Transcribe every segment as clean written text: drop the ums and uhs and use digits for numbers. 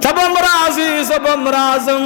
تبم راضی زبم رازم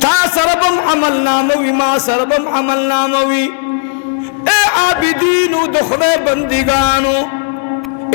تا سربم عمل ناموی ما سربم عمل ناموی اے عابدینو دخل بندگانو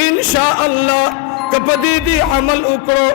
انشاءاللہ کپدی دی عمل اکرو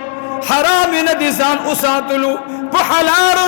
حرام ندی زان اساتلو پا حلال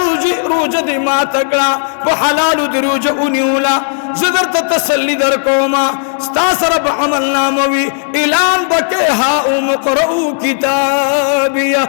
روج دی ما تکڑا پا حلال دی روج انیولا زدر تسلی در کوما ستاسر با عمل ناموی اعلان بکے ہاؤ مقرؤ کتابیہ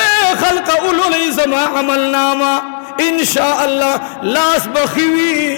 اے خلق اولو لیزما عمل ناما انشاءاللہ لاس بخیوی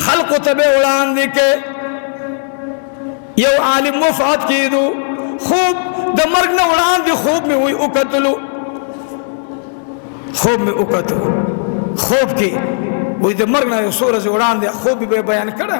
خلق تبے اولان دیکے یو عالم وفات کی دو خوب دا مرگ نہ اڑان دی خوب میں ہوئی اکتلو خوب میں اکتلو خوب کی وہی دا مرگ نہ سورج اڑان دی خوب بھی بیان کرا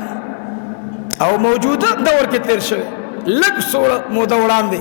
او موجودہ دور کے تیر شوئے لگ سورج مودا اڑان دی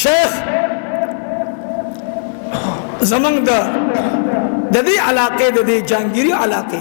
شیخ زمان دا دی علاقے دا دی جانگیری علاقے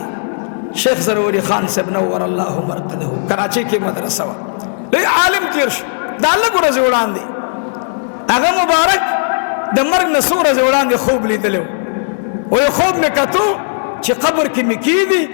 شیخ ضروری خان صاحب نور اللہ مرقدہ کراچی کی مدرسہ لئی عالم تیر شو دا اللہ کو رضی اڑان دی اگر مبارک دا مرگ نسو رضی اڑان دی خوب لی دلیو وی خوب میں کتو چی قبر کی مکی دی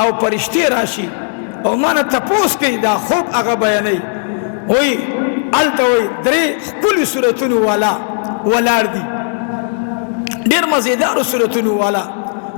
او پرشتی راشی او مانا تپوس کی دا خوب اگر بیانی وی علتا وی دری کلی صورتونو والا والار دی دیر مزیدار صورتونو والا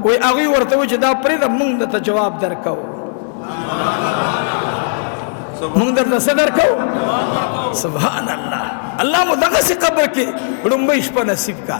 وی اغی ورطوی چی دا پرید مونگ دا تا جواب در کو مونگ در دا صدر کو سبحان اللہ اللہ مدغسی قبر کی رنبیش پا نصیب کا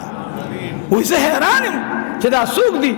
وی سے حیرانم چی دا سوک دی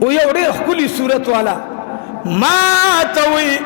وی اوڑی کلی صورت والا ما توی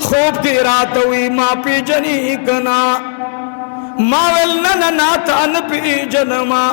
خوب کی راتوی ما پی جنی کنا ما ولننا تان پی جنما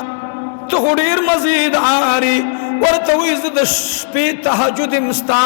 تو خودیر مزید آری ورطوی زد شپی تحجد مستا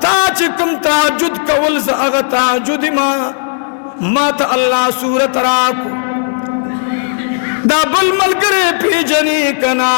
تا چکم تحجد کول ز اغا تحجد ما تا اللہ صورت راکو دا بل ملگرے پی جنی کنا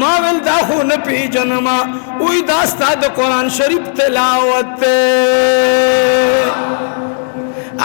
ما ول دا خون پی جنما اوی داستا دا قرآن شریف تلاوت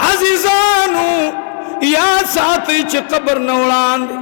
عزیزانو یاد ساتھی چی قبر نوڑان دے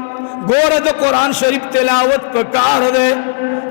گورد قرآن شریف تلاوت پکار دے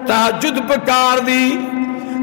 تحجد پکار دی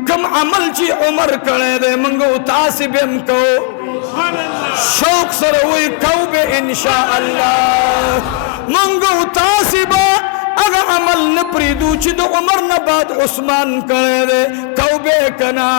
کم عمل چی عمر کرے دے منگو تاسبیم کو شوق سر ہوئی کو بے انشاءاللہ منگو تاسبہ اگر عمل نپریدو چی دو عمر نباد عثمان کرے دے کو بے کنا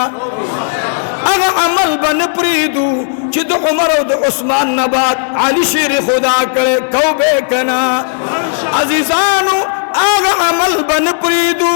اگر عمل بنپریدو چی دو عمر و دو عثمان نبات علی شیر خدا کرے کو بے کنا عزیزانو اگر عمل بنپریدو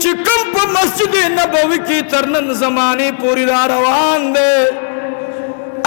چی کم پا مسجد نبوی کی ترنن زمانی پوری را روان دے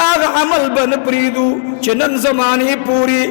اگر عمل بنپریدو چی نن زمانی پوری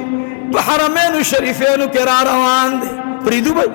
بحرمین و شریفین کے را روان دے پریدو بھائی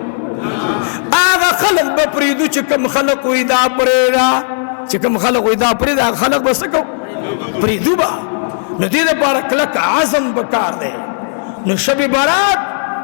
اگر خلق بپریدو چی کم خلق وی دا پریدا چکم خلق وی دا پرید آگ خلق بسکو پریدو با نو دید پارا کلک عظم بکار دے نو شب برات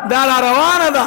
دالا روان دا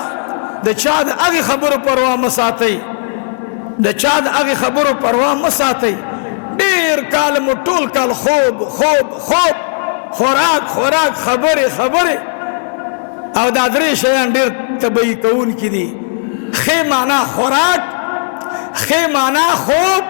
دا چاد اگی خبر پروا مساتی دا چاد اگی خبر پروا مساتی دیر کال مطول کال خوب خوب خوب خوراک خوراک خبر خبر او دادری شیان دیر تبایی کون کی دی خی مانا خوراک خی مانا خوب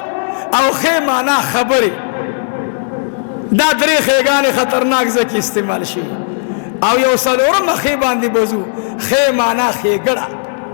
او خی مانا خبری دا دری خیگان خطرناک زکی استعمال شی او یو سلورم خی باندی بزو خی مانا خیگڑا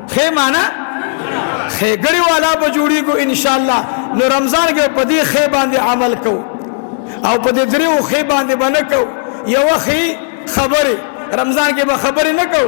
خی مانا خیگڑی والا بجوڑی کو انشاءاللہ نو رمضان کے پدی خی باندی عمل کو او پدی دریو خی باندی بنکو یو خی خبری رمضان کے با خبری نکو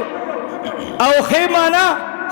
او خی مانا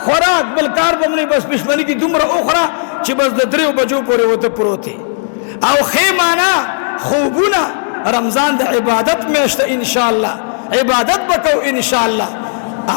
خوراک بلکار بمنی بس بشمنی کی دمرا اخرى چی بس دریو بجو پوری ہوتا پروتی او خیمانا خوبونا رمضان دا عبادت میشتا انشاءاللہ عبادت بکو انشاءاللہ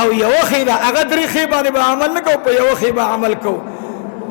او یو خیدا اگر دری خیبانی با عمل نکو پا یو خیبا عمل کو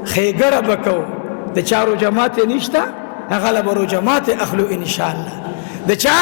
خیگر بکو دا چارو جماعت نشتا اغلب رو جماعت اخلو انشاءاللہ دا چا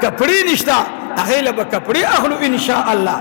کپڑی نشتا اغلب کپڑی اخلو انشاءاللہ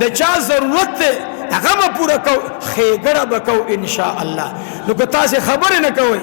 دا چا ضرورت تے اغم پورا کو خیگر بکو انشاءاللہ نو کہ تاسی خبر نکوئی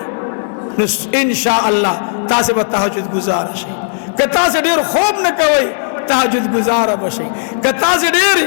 نو انشاءاللہ تاسی با تحجد گزار شئی که تاسې ډېر خوب نه کوئ تهجد گزاره بشئ، که تاسې ډېر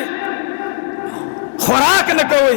خوراک نه کوئ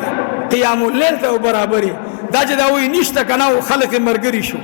قیام اللیل ته برابرې. دا چې دا وایي نشته که نه خلک یې ملګري شو،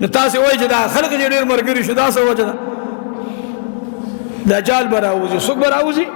نو تاسې وایي چې دا خلک یې ډېر ملګري شو، دا څه وجه ده؟ دجال به راوځي. څوک به راوځي؟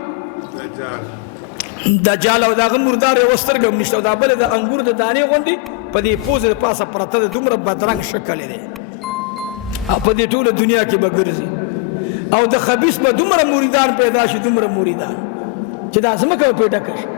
دجال. او د هغه مردار یوه سترګه هم نشته، او دا بلې د انګور د دانې غوندې په دې پوزې د پاسه پرته ده، دومره بدرنګ شکل دی، او په دې ټوله دنیا کې به ګرځي. او د خبیث به دومره مریدان پیدا شي، دومره مریدان چې دا ځمکه به پرې ډکه شي.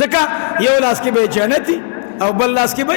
ځکه یو لاس کې به جنتي او بل لاس کې به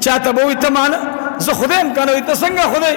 چاته به وایي ته مانه زه خدای یم که نه، ته څنګه خدای؟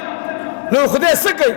نو خدای څه کوي؟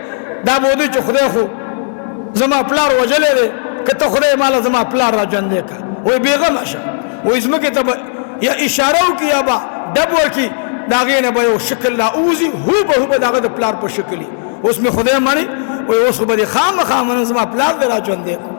دا به ودوی چې خدای خو زما پلار وژلی دی، که ته خدای ماله زما پلار را ژوندی که. وایي بېغمه شه، وایي ځمکې ته به یا اشاره وکړي یا به ډب ورکړي، د هغې نه به یو شکل را ووځي، هو به د هغه د پلار په شکل وي. اوس مې خدای مني، وایي اوس خو به دې خامخا منم زما پلار دی را ژوندی که.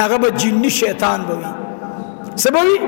هغه به جني شیطان به وي. څه به وي؟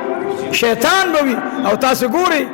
شیطان به وي. او تاسو ګورئ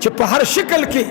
چې په هر شکل کې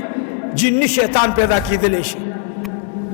جني شیطان پیدا کېدلی شي.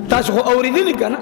تاسو خو اورېدلي که نه؟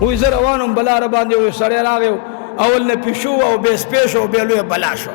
وایي زه روان وم بلاره باندې، یو سړی راغی، اول نه پیشو او بیا سپی شو، بیا لویه بلا شو.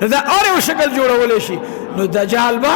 نو دا هر یو شکل جوړولی شي. نو دجال به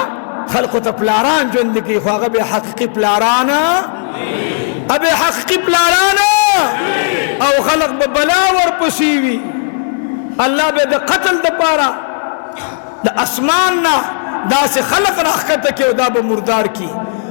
خلقو ته پلاران ژوندي کوي، خو هغه بیا حقیقي پلاران ابې حقیقي پلاران او خلق به بلا ورپسې وي. الله به د قتل دپاره د اسمان نه داسې خلق راښکته کړي او دا به مردار کړي.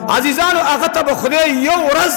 عزیزانو هغه ته به خدای یو ورځ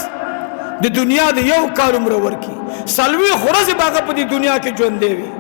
د دنیا د یو کال عمره ورکړي، 40 ورځې به هغه په دې دنیا کې ژوندی وي.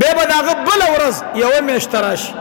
بیا به د هغه بله ورځ یوه میاشت ته راشي،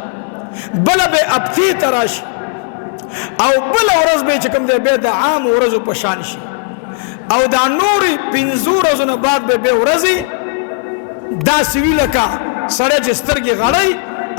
بله به هفتې ته راشي، او بله ورځ به چې کوم دی بیا د عامو ورځو په شان شي. او دا نورې 5 ورځو نه بعد به بیا ورځې داسې وي لکه سړی چې سترګې غړی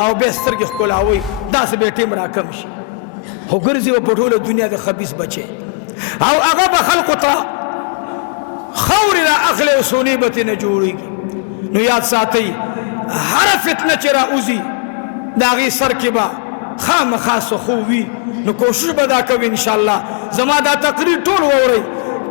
او بیا سترګې ښکلاوي، داسې به ټیم راکم شي. خو ګرځي به په ټوله دنیا د خبیث بچی، او هغه به خلقو ته خورې را اخلي او سونې به ترې نه جوړېږي. نو یاد ساتئ هره فتنه چې راوځي د هغې سر کې به خامخا څه خو وي. نو کوشش به دا کوي انشاءالله. زما دا تقریر ټول واورئ،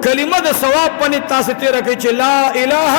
کلمه د ثواب باندې تاسې تېره کوئ چې لا اله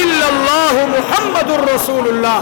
الا الله محمد رسول الله.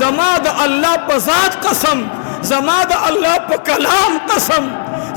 زما د الله په ذات قسم، زما د الله په کلام قسم،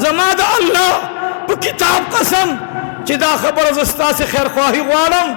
زما د الله په کتاب قسم چې دا خبره زه ستاسې خیرخواهي غواړم.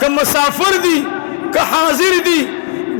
که مسافر دي که حاضر دي،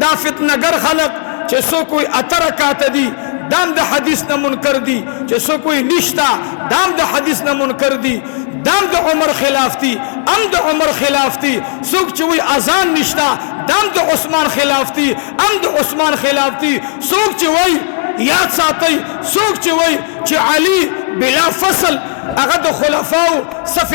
دا فتنهګر خلق چې څوک وایي 8 رکعته دي دام د حدیث نه منکر دي، چې څوک وایي نشته دام د حدیث نه منکر دي، دام د عمر خلاف دي، ام د عمر خلاف دي. څوک چې وایي اذان نشته دام د عثمان خلاف دي، ام د عثمان خلاف دي. څوک چې وایي یاد ساتئ، څوک چې وایي چې علي بلا فصل هغه د خلفاو صف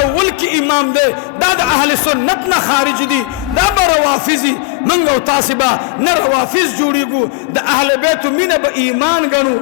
اول کې امام دی، دا د اهل سنت نه خارج دي، دا به روافضي. موږ او تاسې به نه روافض جوړېږو، د اهل بیتو مینه به ایمان ګڼو،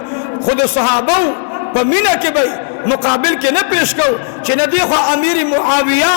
خو د صحابو په مینه کې به مقابل کې نه پیش کوو چې نه دی خو امیر معاویه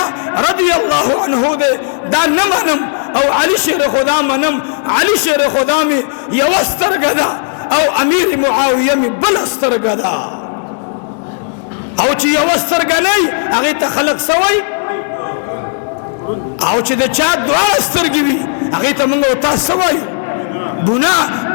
رضی الله عنه دی، دا نه منم. او علي شیر خدا منم، علي شیر خدا مې یوه سترګه ده او امیر معاویه مې بله سترګه ده. او چې یوه سترګه نه وي هغې ته خلق څه وایي؟ او چې د چا دواړه سترګې وي هغې ته موږ او تاسو څه وایو؟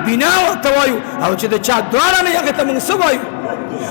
بنا ورته وایو. او چې د چا دواړه نه وي هغې ته موږ څه وایو؟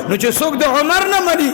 نو چې څوک د عمر نه مني،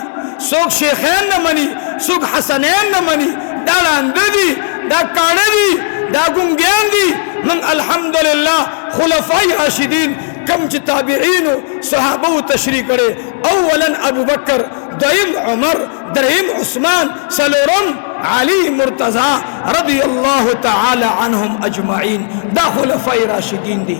څوک شیخین نه مني، څوک حسنین نه مني، دا ړانده دي، دا کاڼه دي، دا ګونګیان دي. من الحمدلله خلفای راشدین کم چې تابعینو صحابو تشریح کړي، اولا ابو بکر، دویم عمر، دریم عثمان، څلورم علي مرتضی رضی الله تعالی عنهم اجمعین. دا خلفای راشدین دي.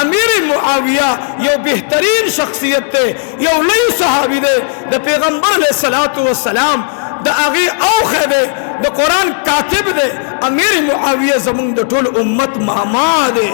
امیر معاویه یو بهترین شخصیت دی، یو لوی صحابي دی، د پیغمبر علیه الصلاة والسلام د هغې اوښی دی، د قرآن کاتب دی. امیر معاویه زمونږ د ټول امت ماما دی،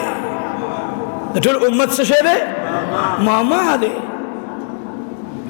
د ټول امت څه شی دی؟ ماما دی.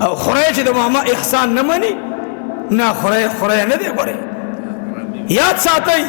او خدای چې د ماما احسان نه مني، نه خدای نه دی. ګورئ یاد ساتئ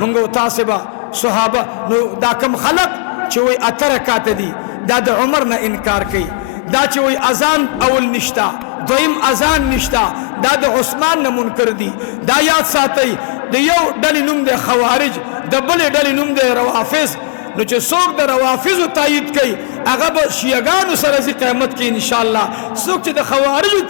موږ او تاسې به صحابه. نو دا کم خلق چې وایي 8 رکعته دي دا د عمر نه انکار کوي، دا چې وایي اذان اول نشته دویم اذان نشتا دا د عثمان نه منکر دي دا یاد ساتئ د یو ډلې نوم دی خوارج د بلې ډلې نوم دی روافض نو چې څوک د روافضو تایید کوي هغه به شیعګانو سره ځي قیامت کې انشاءالله څوک چې د خوارجو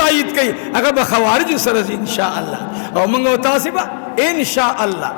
تایید کوي هغه به خوارجو سره ځي انشاءالله او موږ او تاسې به انشاءالله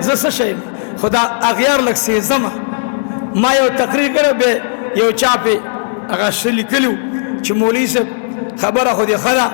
زه څه شی خدا اغیار لږ سېزمه ما یو تقریر کړی به یو چا پې هغه څه لیکلي چې مولوي صاحب خبره خو دې ښه ده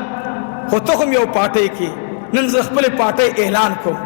خو ته هم یو پارټۍ کې نن زه خپلې پارټۍ اعلان کوم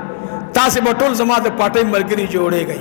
تاسې به ټول زما د پارټۍ ملګري جوړېږئ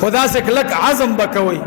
خو داسې کلک عزم به کوئ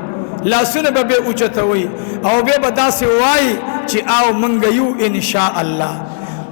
لاسونه به بې اوچتوئ او بیا به داسې وایي چې او موږ یو انشاءالله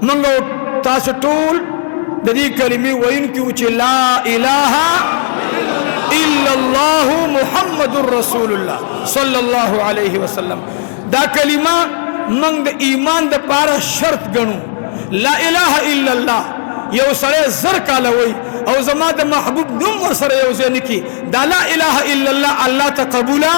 موږ تاسو ټول د دې کلمې ویونکي وو چې لا اله الا الله محمد رسول الله صلی الله علیه وسلم دا کلمه موږ د ایمان د پاره شرط ګڼو لا اله الا الله یو سړی زر کاله وی او زما د محبوب نوم ورسره یو ځای نه کي دا لا اله الا الله الله ته قبوله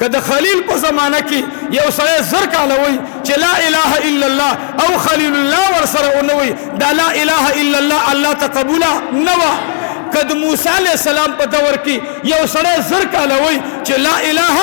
که د خلیل په زمانه کې یو سړی زر کاله وی چې لا اله الا الله او خلیل الله ورسره ونه وی دا لا اله الا الله الله ته قبوله نه وه که د موسی علیه السلام په دور کې یو سړی زر کاله وی چې لا اله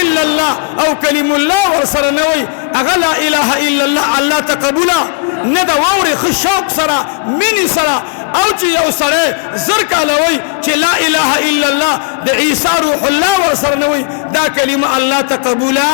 الا الله او کلیم الله ورسره نه وی هغه لا اله الا الله الله ته قبوله نه ده واورې ښه شوق سره مینې سره او چې یو سړی زر کاله وی چې لا اله الا الله د عیسی روح الله ورسره نه وی دا کلمه الله ته قبوله